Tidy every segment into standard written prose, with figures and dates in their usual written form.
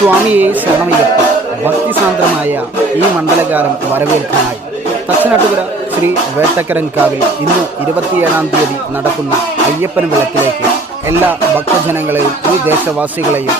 സ്വാമിയെ ശരണമയ്യപ്പ. ഭക്തിസാന്ദ്രമായ ഈ മണ്ഡലകാലം വരവേൽക്കാനായി തച്ചനാട്ടുകര ശ്രീ വേട്ടക്കരൻകാവിൽ ഇന്ന് 27-ാം തീയതി നടക്കുന്ന അയ്യപ്പൻ വിളക്കിലേക്ക് എല്ലാ ഭക്തജനങ്ങളെയും ഈ ദേശവാസികളെയും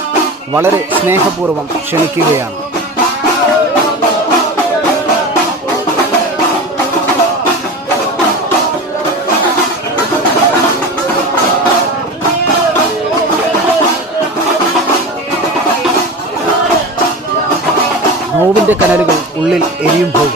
വളരെ സ്നേഹപൂർവ്വം ക്ഷണിക്കുകയാണ്. നോവിൻ്റെ കനലുകൾ ഉള്ളിൽ എരിയുമ്പോൾ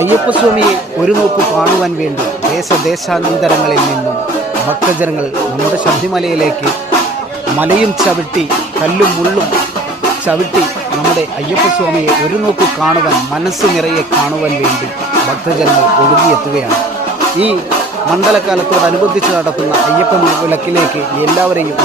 അയ്യപ്പസ്വാമിയെ ഒരു നോക്ക് കാണുവാൻ വേണ്ടി ദേശാന്തരങ്ങളിൽ നിന്നും ഭക്തജനങ്ങൾ നമ്മുടെ ശബരിമലയിലേക്ക് മലയും ചവിട്ടി കല്ലും മുള്ളും ചവിട്ടി നമ്മുടെ അയ്യപ്പസ്വാമിയെ ഒരു നോക്ക് കാണുവാൻ, മനസ്സ് നിറയെ കാണുവാൻ വേണ്ടി ഭക്തജനങ്ങൾ ഒഴുകിയെത്തുകയാണ്. ഈ മണ്ഡലകാലത്തോടനുബന്ധിച്ച് നടത്തുന്ന അയ്യപ്പൻ വിളക്കിലേക്ക്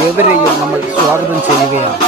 ഏവരെയും നമ്മൾ സ്വാഗതം ചെയ്യുകയാണ്.